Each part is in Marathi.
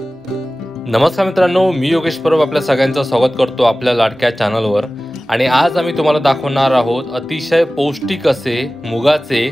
नमस्कार मित्रांनो, मी योगेश परब आपल्या सगळ्यांचं स्वागत करतो आपल्या लाडक्या चॅनलवर। आणि आज आम्ही तुम्हाला दाखवणार आहोत अतिशय पौष्टिक असे मुगाचे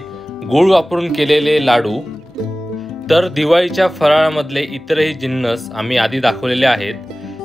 गूळ वापरून केलेले लाडू। तर दिवाळीच्या फराळामधले इतरही जिन्नस आम्ही आधी दाखवलेले आहेत,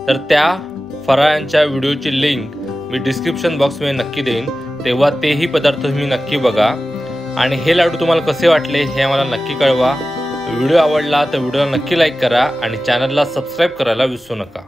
तर त्या फराळांच्या व्हिडिओची लिंक मी डिस्क्रिप्शन बॉक्समध्ये नक्की देईन, तेव्हा तेही पदार्थ तुम्ही नक्की बघा। आणि हे लाडू तुम्हाला कसे वाटले हे आम्हाला नक्की कळवा। व्हिडिओ आवडला तर व्हिडिओला नक्की लाईक करा आणि चॅनलला सबस्क्राइब करायला विसरू नका।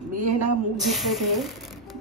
मी हे ना मूग घेतले, ते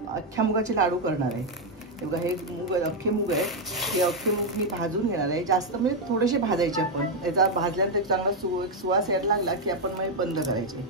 अख्ख्या मुगाचे लाडू करणार आहे। बघा, हे मूग अख्खे मूग आहे, हे अख्खे मूग मी भाजून घेणार आहे। जास्त म्हणजे थोडेसे भाजायचे आपण, याचा भाजल्यानंतर चांगला सुवास यायला लागला की आपण मग बंद करायचे।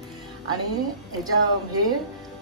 आणि ह्याच्या हे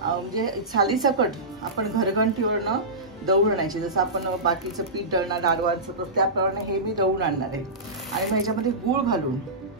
म्हणजे सालीसकट आपण घरघंटीवरनं दळून आणायचे, जसं आपण बाकीचं पीठ दळणार लाडवांचं तर त्याप्रमाणे हे मी दळून आणणार आहे। आणि मग ह्याच्यामध्ये गूळ घालून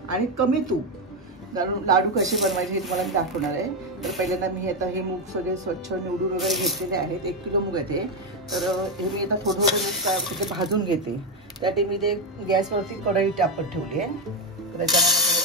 आणि कमी तूप घालून लाडू कसे बनवायचे हे तुम्हाला मी दाखवणार आहे। तर पहिल्यांदा मी आता हे मूग सगळे स्वच्छ निवडून वगैरे घेतलेले आहेत। 1 किलो मूग आहे ते, तर हे मी आता थोडं थोडं मूग भाजून घेते। त्यासाठी मी ते गॅसवरती कढई टाकत ठेवली आहे। तर त्याच्यामध्ये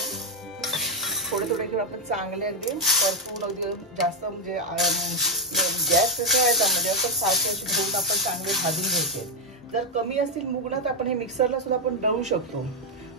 थोडे थोडे घेऊन आपण चांगले अगदी परतून अगदी जास्त म्हणजे गॅस कसं आहे त्यामध्ये आपण सारखे असे धुवून आपण चांगले भाजून घ्यायचे। जर कमी असतील मूग ना तर आपण हे मिक्सरला सुद्धा आपण दळू शकतो,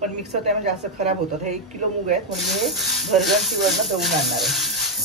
पण मिक्सर त्यामध्ये जास्त खराब होतात। हे 1 किलो मूग आहेत म्हणजे हे घरघंटीवरनं दळून आणणार आहे।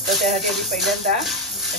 तर त्यासाठी आधी पहिल्यांदा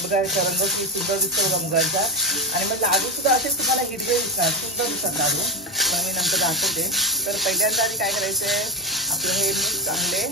बघा रंग किती सुंदर दिसतो बघा मुगाचा। आणि मग लाडू सुद्धा असेच तुम्हाला हिरवे दिसतात, सुंदर दिसतात लाडू, मग मी नंतर दाखवते। तर पहिल्यांदा आधी काय करायचं आहे, आपलं हे मूग चांगले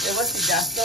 व्यवस्थित जास्त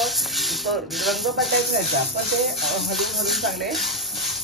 रंग बदलायचा घ्यायचा, पण ते हलवून चांगले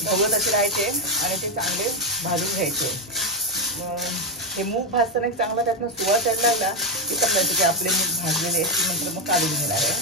ढवळत असे राहायचे आणि ते चांगले भाजून घ्यायचे। हे मूग भाजताना चांगला त्यातनं सुवास यायला लागला की समजायचं की आपले मूग भाजलेले नंतर मग काढून घेणार आहे।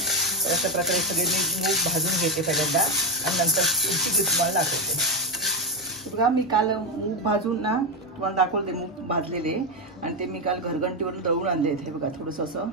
तर अशा प्रकारे सगळे मी मूग भाजून घेते पहिल्यांदा आणि नंतर पुढची टिप तुम्हाला दाखवते। बघा, मी काल मूग भाजून ना तुम्हाला दाखवते, मूग भाजलेले आणि ते मी काल घरघंटीवरून दळून आणले। हे बघा थोडंसं असं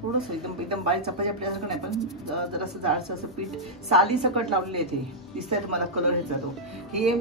थोडंसं एकदम बारीक चपाती आपल्यासारखं नाही, पण जरासं जाडसं असं पीठ साली सकट लावलेले ते दिसतंय तुम्हाला, कलर ह्याचा तो। हे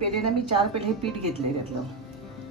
पेले ना मी 4 पेले हे पीठ घेतले त्यातलं,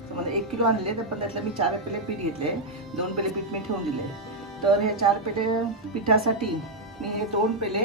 समजा 1 किलो आणले तर पण त्यातलं मी 4 पेले पीठ घेतले, 2 पेले पीठ मी ठेवून दिले। तर हे 4 पेले पिठासाठी मी हे 2 पेले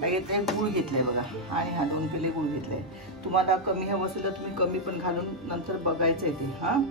काय घेतले, गूळ घेतले बघा, आणि हा 2 पेले गूळ घेतले। तुम्हाला कमी हवं असेल तर तुम्ही कमी पण घालून नंतर बघायचं आहे ते। हां,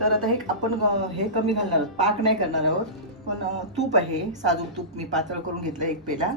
तर आता हे आपण हे कमी घालणार आहोत, पाक नाही करणार आहोत, पण तूप आहे, साजूक तूप मी पातळ करून घेतलं 1 पेला।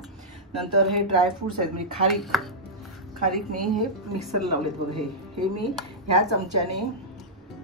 नंतर हे ड्रायफ्रूट्स आहेत, म्हणजे खारीक मी हे मिक्सरला लावलेत बघा। हे मी ह्या चमच्याने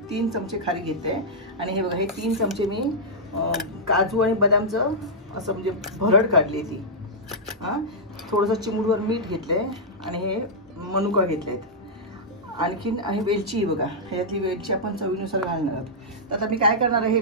3 चमचे खारीक घेते। आणि हे बघा, हे 3 चमचे मी काजू आणि बदामचं असं म्हणजे भरड काढली ती। हां, थोडंसं चिमूटभर मीठ घेतलंय आणि हे मनुका घेतलेत। आणखीन आहे वेलची बघा, ह्यातली वेलची आपण चवीनुसार घालणार आहोत। तर आता मी काय करणार आहे, हे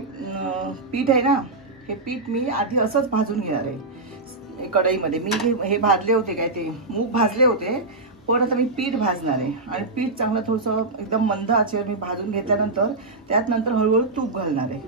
पीठ आहे ना, हे पीठ मी आधी असंच भाजून घेणार आहे कढईमध्ये। मी हे भाजले होते, काय ते मूग भाजले होते, पण आता मी पीठ भाजणार आहे। आणि पीठ चांगलं थोडंसं एकदम मंद आचेवर मी भाजून घेतल्यानंतर त्यात नंतर हळूहळू तूप घालणार आहे।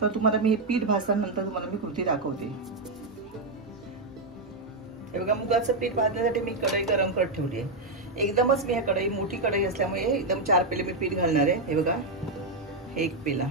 तर तुम्हाला मी हे पीठ भाजल्यानंतर तुम्हाला मी कृती दाखवते। हे बघा, मुगाचं पीठ भाजण्यासाठी मी कढई गरम करत ठेवली आहे। एकदमच मी ह्या कढई मोठी कढई असल्यामुळे एकदम 4 पेले मी पीठ घालणार आहे। हे बघा, हे 1 पेला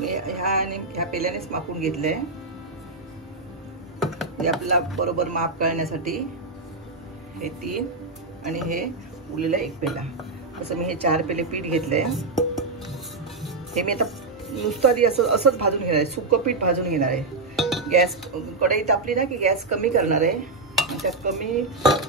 मी ह्या पेल्यानेच मापून घेतलंय, हे आपल्याला बरोबर माप कळण्यासाठी। हे 3 आणि हे उरलेलं 1 पेला, असं मी हे 4 पेले पीठ घेतलंय। हे मी आता नुसतं आधी असंच भाजून घेणार आहे, सुकं पीठ भाजून घेणार आहे। गॅस कढई तापली ना की गॅस कमी करणार आहे, त्या कमी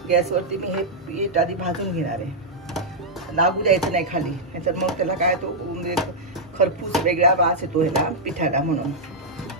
गॅसवरती मी हे पीठ आधी भाजून घेणार आहे। लागू द्यायचं नाही खाली, नाहीतर मग त्याला काय तो खरपूस वेगळा वास येतो ह्याला पिठाला, म्हणून।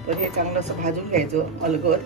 तर हे चांगलं असं भाजून घ्यायचं अलगद,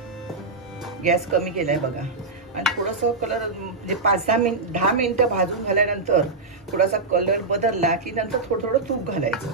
गॅस कमी केलाय बघा। आणि थोडंसं कलर म्हणजे 10 मिनिटं भाजून झाल्यानंतर थोडासा कलर बदलला की नंतर थोडं तूप घालायचं।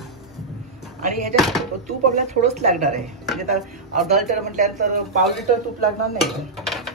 आणि ह्याच्यात तूप आपल्याला थोडंच लागणार आहे, म्हणजे आता अर्धा लिटर म्हटल्यानंतर पाव लिटर तूप लागणार नाही।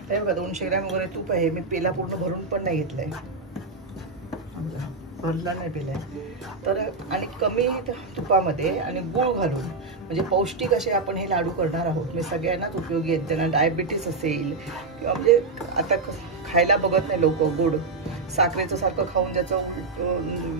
तर बघा 200 ग्रॅम वगैरे तूप आहे, मी पेला पूर्ण भरून पण नाही घेतलंय, भरला नाही पेला। तर आणि कमी तुपामध्ये आणि गूळ घालून म्हणजे पौष्टिक असे आपण हे लाडू करणार आहोत। मी सगळ्यांनाच उपयोगी आहेत, ज्यांना डायबिटीस असेल किंवा म्हणजे आता खायला बघत नाही लोक गोड, साखरेचं सारखं खाऊन त्याचा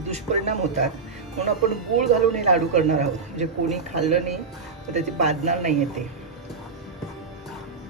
दुष्परिणाम होतात. म्हणून आपण गूळ घालून हे लाडू करणार आहोत. म्हणजे कोणी खाल्लं नाही तर त्याची बाधणार नाही येते.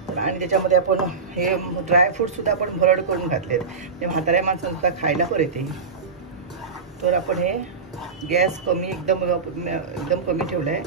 आणि त्याच्यामध्ये आपण हे ड्रायफ्रूट सुद्धा आपण भरड करून घातलेत, म्हणजे म्हाताऱ्या माणसांना सुद्धा खायला पण येते. तर आपण हे गॅस कमी एकदम कमी ठेवलं आहे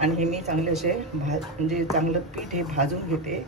आणि हे मी चांगले असे म्हणजे चांगलं पीठ हे भाजून घेते.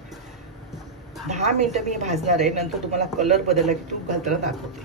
10 मिनिटं मी भाजणार आहे. नंतर तुम्हाला कलर बदलला की तूप घालताना दाखवते.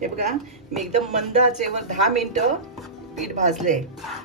हे बघा, मी एकदम मंद आचेवर 10 मिनिटं पीठ भाजले.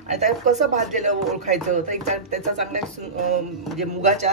आणि त्यात कसं भाजलेलं ओळखायचं तर एक त्याचा चांगला म्हणजे मुगाचा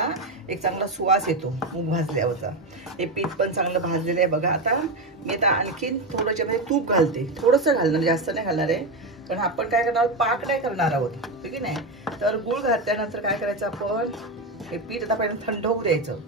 एक चांगला सुवास येतो मूग भाजल्यावरचा. हे पीठ पण चांगलं भाजलेलं आहे बघा. आता मी आता आणखीन थोडंच्यामध्ये तूप घालते. थोडंसं घालणार, जास्त नाही घालणार आहे, कारण आपण काय करणार, पाक नाही करणार आहोत, ठीक आहे नाही. तर गूळ घातल्यानंतर काय करायचं, आपण हे पीठ आता पहिल्यांदा थंड होऊ द्यायचं.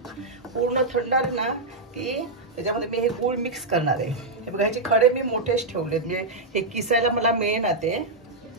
पूर्ण थंड आलं ना की त्याच्यामध्ये मी हे गूळ मिक्स करणार आहे. हे बघा, ह्याचे खडे मी मोठेच ठेवलेत, म्हणजे हे किसायला मला मिळेना ते.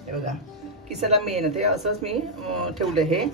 हे बघा, किसायला मिळेना ते, असंच मी ठेवलं हे.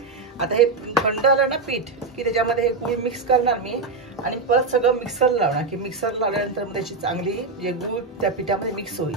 आता हे थंड आलं ना पीठ की त्याच्यामध्ये हे गूळ मिक्स करणार मी आणि परत सगळं मिक्सरला लावणार. की मिक्सर लावल्यानंतर मग त्याची चांगली जे गूळ त्या पिठामध्ये मिक्स होईल.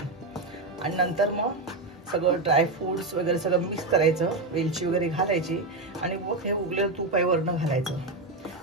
आणि नंतर मग सगळं ड्रायफ्रूट्स वगैरे सगळं मिक्स करायचं, वेलची वगैरे घालायची आणि मग हे उगलेलं तूप आहे वरनं घालायचं.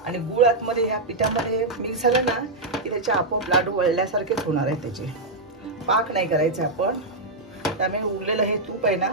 आणि गूळ आतमध्ये ह्या पिठामध्ये मिक्स झालं ना की त्याचे आपोआप लाडू वळल्यासारखेच होणार आहेत. त्याचे पाक नाही करायचे आपण. त्यामुळे उरलेलं हे तूप आहे ना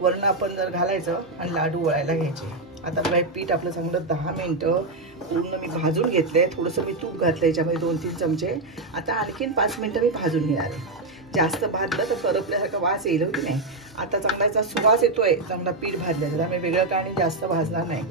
वरनं आपण जर घालायचं आणि लाडू वळायला घ्यायचे. आता बघा, पीठ आपलं चांगलं 10 मिनिटं पूर्ण मी भाजून घेतलंय. थोडंसं मी तूप घातलं याच्यामध्ये 2-3 चमचे. आता आणखीन 5 मिनिटं मी भाजून घेणार आहे. जास्त भाजलं तर करपल्यासारखा वास येईल की नाही. आता चांगलाचा सुवास येतोय चांगला पीठ भाजल्याचा, त्यामुळे वेगळं काही जास्त भाजणार नाही.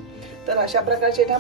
तर अशा प्रकारचे ना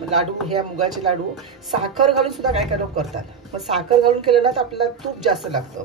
लाडू, ह्या मुगाचे लाडू साखर घालून सुद्धा काय लोक करतात. पण साखर घालून केलं ना तर आपल्याला तूप जास्त लागतं.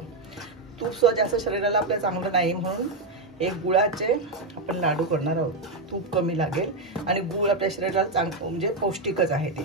तूप सुद्धा जास्त शरीराला आपल्याला चांगलं नाही, म्हणून हे गुळाचे आपण लाडू करणार आहोत. तूप कमी लागेल आणि गुळ आपल्या शरीराला चांगलं म्हणजे पौष्टिकच आहे ते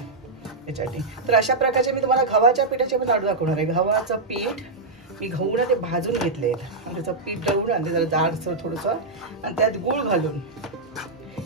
त्याच्यासाठी. तर अशा प्रकारचे मी तुम्हाला गव्हाच्या पिठाचे पण लाडू दाखवणार आहे. गव्हाचं पीठ मी गहू ना ते भाजून घेतले आणि त्याचं पीठ दळून आणि जरा जाडसर थोडंसं आणि त्यात गूळ घालून.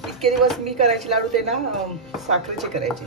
इतके दिवस मी करायचे लाडू ते ना साखरेचे करायचे.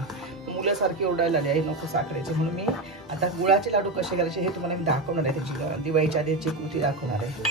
मुलं सारखी ओरडायला लागली, नको साखरेचे, म्हणून मी आता गुळाचे लाडू कसे करायचे हे तुम्हाला मी दाखवणार आहे. त्याची दिवाळीच्या आधीची कृती दाखवणार आहे.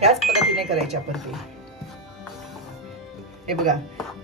ह्याच पद्धतीने करायचे आपण ते. हे बघा,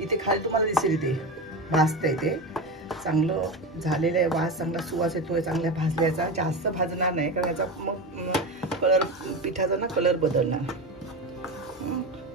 इथे खाली तुम्हाला दिसेल इथे भाजतंय ते चांगलं झालेलं आहे. वास चांगला सुवास येतोय चांगल्या भाजल्याचा. जास्त भाजणार नाही कारण याचा मग कलर, पिठाचा ना कलर बदलणार.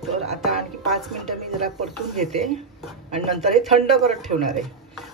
तर आता आणखी 5 मिनिटं मी जरा परतून घेते आणि नंतर हे थंड करत ठेवणार आहे.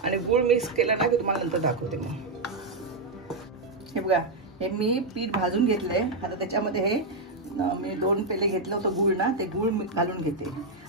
आणि गूळ मिक्स केला ना की तुम्हाला नंतर दाखवते मग. हे बघा, हे मी पीठ भाजून घेतलंय. आता त्याच्यामध्ये हे मी 2 पेले घेतलं होतं गूळ ना, ते गूळ मी घालून घेते.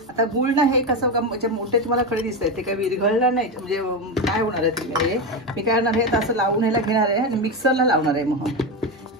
आता गूळ ना हे कसं का म्हणजे मोठे तुम्हाला खडे दिसत आहेत, ते काही विरघळणार नाही, म्हणजे काय होणार आहे तुम्ही हे मी काय करणार, हे असं लावून ह्याला घेणार आहे आणि मिक्सरला लावणार आहे. मग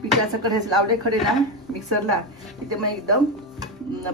पिठाचं कडे लावले खडे ना मिक्सरला, तिथे मग एकदम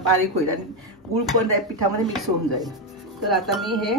बारीक होईल आणि गूळ पण त्या पिठामध्ये मिक्स होऊन जाईल. तर आता मी हे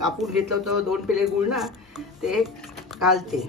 कापून घेतलं होतं 2 पेले गूळ ना, ते घालते.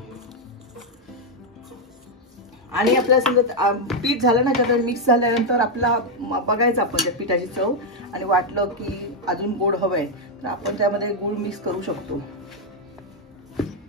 आणि आपल्याला समजा पीठ झालं ना त्यात मिक्स झाल्यानंतर आपला बघायचं आपण त्या पिठाची चव, आणि वाटलं की अजून गोड हवंय तर आपण त्यामध्ये गूळ मिक्स करू शकतो.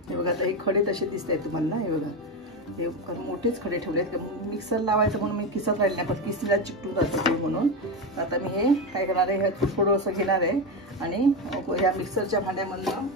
हे बघा, आता हे खडे तसे दिसत आहेत तुम्हाला ना. हे बघा, हे मोठेच खडे ठेवले आहेत. मिक्सर लावायचं म्हणून मी किसत राहिले नाही, पण किसला चिकटून जातो म्हणून. आता मी हे काय करणार आहे, हे थोडंसं घेणार आहे आणि ह्या मिक्सरच्या भांड्यामधनं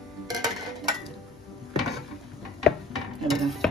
हे बघा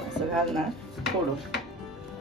असं घालणार थोडं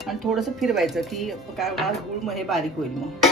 आणि थोडंसं फिरवायचं की काय होणार, गूळ मग हे बारीक होईल. मग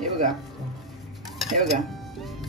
हे बघा, हे बघा,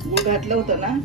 गूळ घातलं होतं ना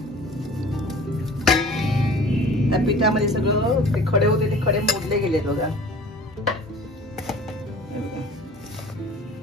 त्या पिठामध्ये, सगळं ते खडे होते ते खडे मोडले गेले बघा.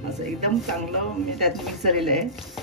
असं एकदम चांगलं मी त्यात मिक्स झालेलं आहे.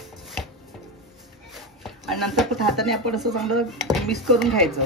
आणि नंतर पण हाताने आपण असं चांगलं मिक्स करून घ्यायचं.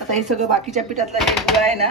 आता हे सगळं बाकीच्या पिठातलं हे गुळ आहे ना,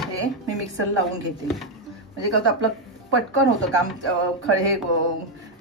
हे मी मिक्सरला लावून घेते. म्हणजे कसं आपलं पटकन होतं काम.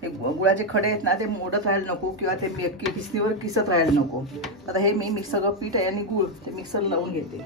हे गुळाचे खडे आहेत ना, ते मोडत राहायला नको किंवा ते किसणीवर किसत राहायला नको. आता हे मी सगळं पीठ आहे आणि गुळ ते मिक्सरला लावून घेते.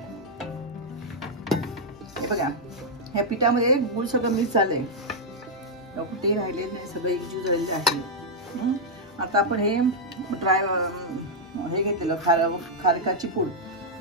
हे बघा, ह्या पिठामध्ये गुळ सगळं मिक्स झालंय, कुठेही राहिले नाही, सगळं एकजीव झालेलं आहे. आता आपण हे हे घेतलेलं खारकाची पूड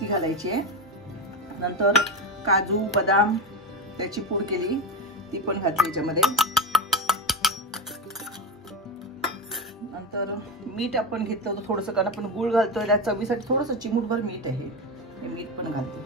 ती घालायची आहे. नंतर काजू बदाम त्याची पूड केली ती पण घातली याच्यामध्ये. नंतर मीठ आपण घेतलं होतं थोडंसं, कारण आपण गूळ घालतोय त्या चवीसाठी थोडंसं चिमूटभर मीठ आहे, हे मीठ पण घालते.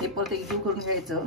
हे परत एकजीव करून घ्यायचं.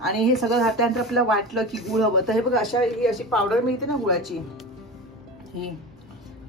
आणि हे सगळं घातल्यानंतर आपल्याला वाटलं की गुळ हवं तर हे बघा ही अशी पावडर मिळते ना गुळाची,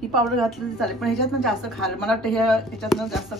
ही पावडर घातली तर चालेल. पण ह्याच्यात जास्त मला वाटतं ह्याच्यातनं जास्त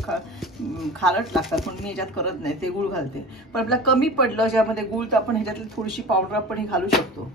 खारट लागतात पण मी ह्याच्यात करत नाही, ते गुळ घालते. पण आपल्याला कमी पडलं ज्यामध्ये गुळ तर आपण ह्याच्यातली थोडीशी पावडर आपण ही घालू शकतो.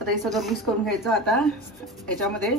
तर हे सगळं मिक्स करून घ्यायचं. आता याच्यामध्ये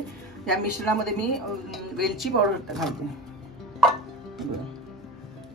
या मिश्रणामध्ये मी वेलची पावडर घालते.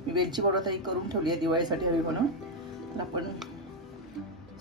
मी वेलची पावडर आता ही करून ठेवली आहे दिवाळीसाठी हवी म्हणून, तर आपण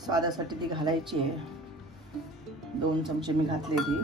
स्वादासाठी ती घालायची आहे. 2 चमचे मी घातले ती.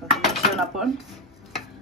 तर मिश्रण आपण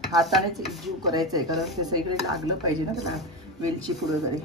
हातानेच एकजीव करायचं आहे, कारण ते सगळीकडे लागलं पाहिजे ना त्याला वेलची पूड वगैरे.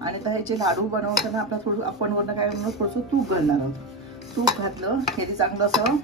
आणि तर ह्याचे लाडू बनवताना आपला आपण वरनं काय म्हणून थोडंसं तूप घालणार आहोत. तूप घातलं हे चांगलं असं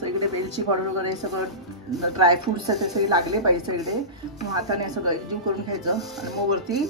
सगळीकडे वेलची पावडर वगैरे सगळं ड्रायफ्रूट्स ते सगळे लागले पाहिजे सगळीकडे. मग हाताने सगळं एकजीव करून घ्यायचं. आणि मग वरती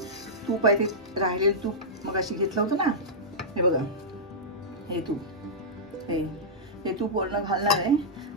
तूप आहे ते राहिलेलं तूप मग अशी घेतलं होतं ना, हे बघा हे तूप, हे तूप वरनं घालणार आहे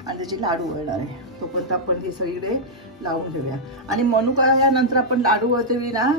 आणि त्याचे लाडू वळणार आहे. तोपर्यंत आपण ते सगळीकडे लावून घेऊया. आणि मनुका यानंतर आपण लाडू वळतेवी ना,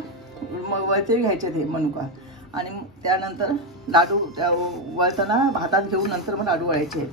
वळतेवी घ्यायचे ते मनुका. आणि त्यानंतर लाडू वळताना हातात घेऊन नंतर मग लाडू वळायचे.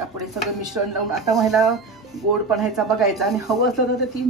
आपण हे सगळं मिश्रण लावून आता ह्याला गोड पण ह्याचा बघायचा. आणि हवं असलं तर ती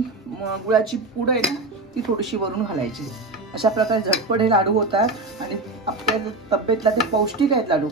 गुळाची पूड आहे ना ती थोडीशी वरून घालायची. अशा प्रकारे झटपट हे लाडू होतात आणि आपल्या तब्येतला ते पौष्टिक आहेत लाडू.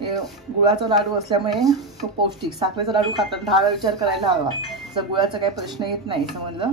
हे गुळाचा लाडू असल्यामुळे तो पौष्टिक. साखरेचा लाडू खाताना 10 वेळा विचार करायला हवा. तर गुळाचा काही प्रश्न येत नाही, समजलं.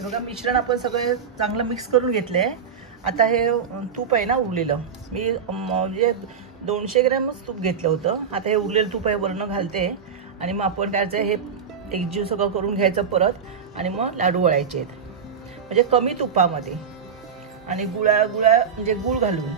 बघा मिश्रण आपण सगळं चांगलं मिक्स करून घेतलंय. आता हे तूप आहे ना उरलेलं, मी म्हणजे 200 ग्रॅमच तूप घेतलं होतं. आता हे उरलेलं तूप आहे वरनं घालते. आणि मग आपण त्याचं हे एकजीव सगळं करून घ्यायचं परत. आणि मग लाडू वळायचे आहेत म्हणजे कमी तुपामध्ये. आणि म्हणजे गुळ घालून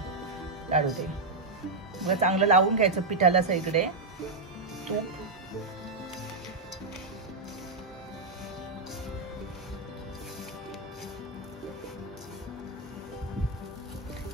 लाडू ते मग चांगलं लावून घ्यायचं पिठाला सगळीकडे तूप.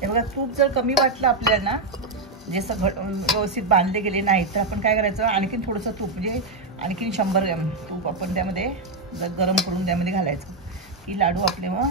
हे बघा तूप जर कमी वाटलं आपल्याला ना, जे सगळं व्यवस्थित बांधले गेले नाहीत तर आपण काय करायचं, आणखीन थोडंसं तूप म्हणजे आणखीन 100 ग्रॅम तूप आपण त्यामध्ये गरम करून त्यामध्ये घालायचं की लाडू आपले मग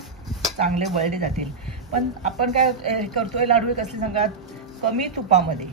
चांगले वळले जातील. पण आपण काय करतोय लाडू हे कसले सांगा, कमी तुपामध्ये.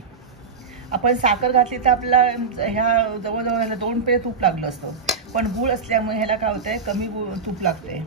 आपण साखर घातली तर आपल्याला ह्या जवळजवळ 2 पेले तूप लागलं असतं. पण गूळ असल्यामुळे ह्याला काय होतंय कमी तूप लागतंय.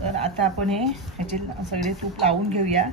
तर आता आपण ह्याचे सगळे तूप लावून घेऊया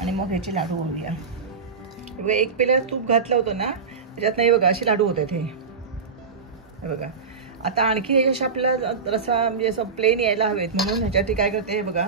आणि मग ह्याचे लाडू वळूया. बघा 1 पेला तूप घातलं होतं ना त्याच्यात नाही बघा असे लाडू होत आहेत हे बघा. आता आणखी हे आपल्याला रसा म्हणजे असं प्लेन यायला हवेत म्हणून ह्याच्यासाठी काय करते हे बघा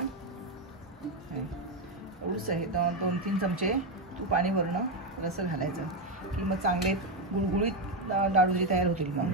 एवढंच आहे 2-3 चमचे तूप आणि वरण रस घालायचं की मग चांगले गुळगुळीत लाडू जे तयार होतील. मग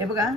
हे बघा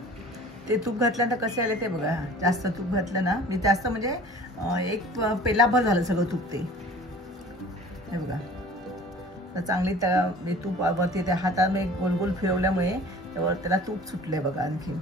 ते तूप घातल्यानंतर कसे आले ते बघा. जास्त तूप घातलं ना, मी जास्त म्हणजे 1 पेलाभर झालं सगळं तूप ते. हे बघा तर चांगली त्या तूपावरती त्या हाताने गोल गोल फिरवल्यामुळे त्यावर त्याला तूप सुटलंय बघा आणखी.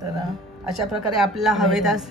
तर अशा प्रकारे आपल्याला हवे तास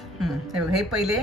हे पहिले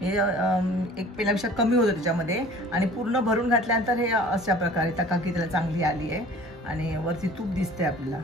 हे 1 पेल्यापेक्षा कमी होतं त्याच्यामध्ये. आणि पूर्ण भरून घातल्यानंतर हे अशा प्रकारे तकाकी त्याला चांगली आली आहे आणि वरती तूप दिसते आपल्याला.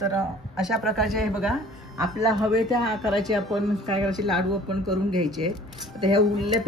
तर अशा प्रकारचे हे बघा आपल्याला हवे त्या आकाराचे आपण काय करायचे लाडू आपण करून घ्यायचे. आता ह्या उरलेल्या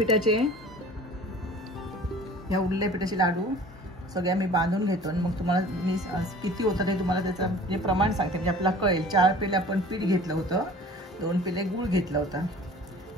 पिठाचे लाडू सगळ्या मी बांधून घेतो आणि मग तुम्हाला मी किती होतं ते तुम्हाला त्याचं म्हणजे प्रमाण सांगते म्हणजे आपल्याला कळेल. 4 पेले आपण पीठ घेतलं होतं, 2 पेले गूळ घेतला होता,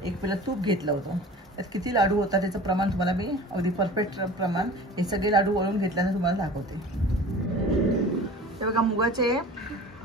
1 पेला तूप घेतलं होतं. त्यात किती लाडू होता त्याचं प्रमाण तुम्हाला मी अगदी परफेक्ट प्रमाण हे सगळे लाडू वळून घेतल्यानं तुम्हाला दाखवते. हे बघा मुगाचे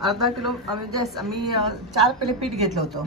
अर्धा किलो म्हणजे मी 4 पेले पीठ घेतलं होतं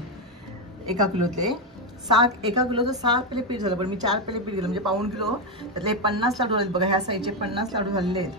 1 किलोतले. 1 किलोचं 6 पेले पीठ झालं पण मी 4 पेले पीठ घेतलं म्हणजे पाऊण किलो त्यातले 50 लाडू झाले बघा. ह्या साईजचे 50 लाडू झालेले आहेत.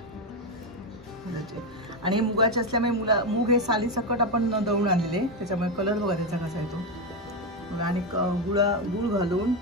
आणि मुगाचे असल्यामुळे मूग हे साली सकट आपण दळून आणलेले त्याच्यामुळे कलर बघा त्याचा कसा येतो. आणि गुळ घालून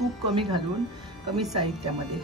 तूप कमी घालून कमी साहित्यामध्ये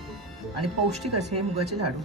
आणि पौष्टिक असे हे मुगाचे लाडू.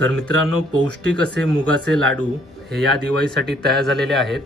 तर मित्रांनो, पौष्टिक असे मुगाचे लाडू हे या दिवाळीसाठी तयार झालेले आहेत.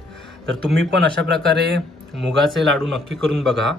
तर तुम्ही पण अशा प्रकारे मुगाचे लाडू नक्की करून बघा.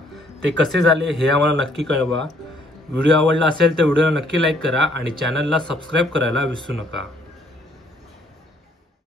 ते कसे झाले हे आम्हाला नक्की कळवा. व्हिडिओ आवडला असेल तर व्हिडिओला नक्की लाईक करा आणि चॅनलला सबस्क्राईब करायला विसरू नका.